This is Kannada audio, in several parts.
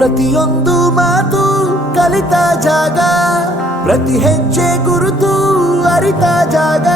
ಪ್ರತಿಯೊಂದು ಮಾತು ಕಲಿತ ಜಾಗ, ಪ್ರತಿ ಹೆಜ್ಜೆ ಗುರುತು ಅರಿತ ಜಾಗ,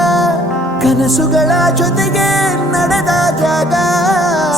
ಕನಸುಗಳ ಜೊತೆಗೆ ನಡೆದ ಜಾಗ,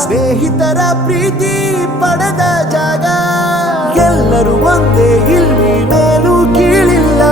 ಸ್ನೇಹಿತರ ಪ್ರೀತಿ ಪಡೆದ ಜಾಗ. ಎಲ್ಲರೂ ಒಂದೇ, ಇಲ್ಲಿ ಮೇಲೂ ಕೀಳಿಲ್ಲ,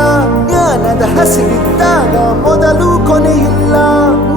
ಜ್ಞಾನದ ಹಸಿರಿದ್ದಾಗ ಮೊದಲು ಕೊನೆಯಿಲ್ಲ.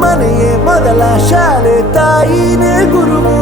ಮನೆಯೇ ಮೊದಲ ಶಾಲೆ, ತಾಯಿನೇ ಗುರುವು,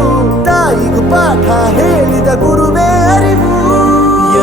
ತಾಯಿಗೂ ಪಾಠ ಹೇಳಿದ ಗುರುವೇ ಅರಿವು.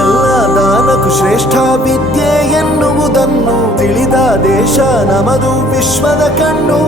ಎಲ್ಲ ದಾನಕ್ಕೂ ಶ್ರೇಷ್ಠ ವಿದ್ಯೆ ಎನ್ನುವುದನ್ನು ತಿಳಿದ ದೇಶ ನಮದು, ವಿಶ್ವದ ಕಣ್ಣು.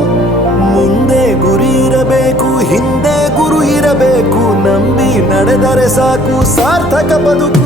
ಮುಂದೆ ಗುರಿ ಇರಬೇಕು, ಹಿಂದೆ ಗುರು ಇರಬೇಕು, ನಂಬಿ ನಡೆದರೆ ಸಾಕು ಸಾರ್ಥಕ ಬದುಕು.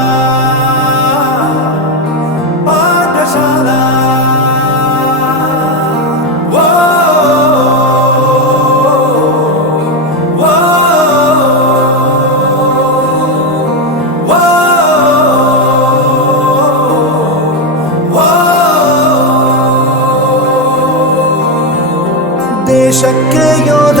ದೇಶಕ್ಕೆ ಯೋಧ,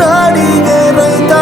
ನಾಡಿಗೆ ರೈತ,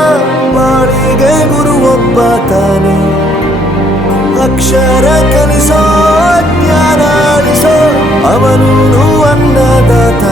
ಬಾಳಿಗೆ ಗುರು ಒಬ್ಬ ತಾನೆ. ಅಕ್ಷರ ಕಲಿಸೋ, ಜ್ಞಾನ ಅಳಿಸೋ, ಅವನು ಅನ್ನದಾತ.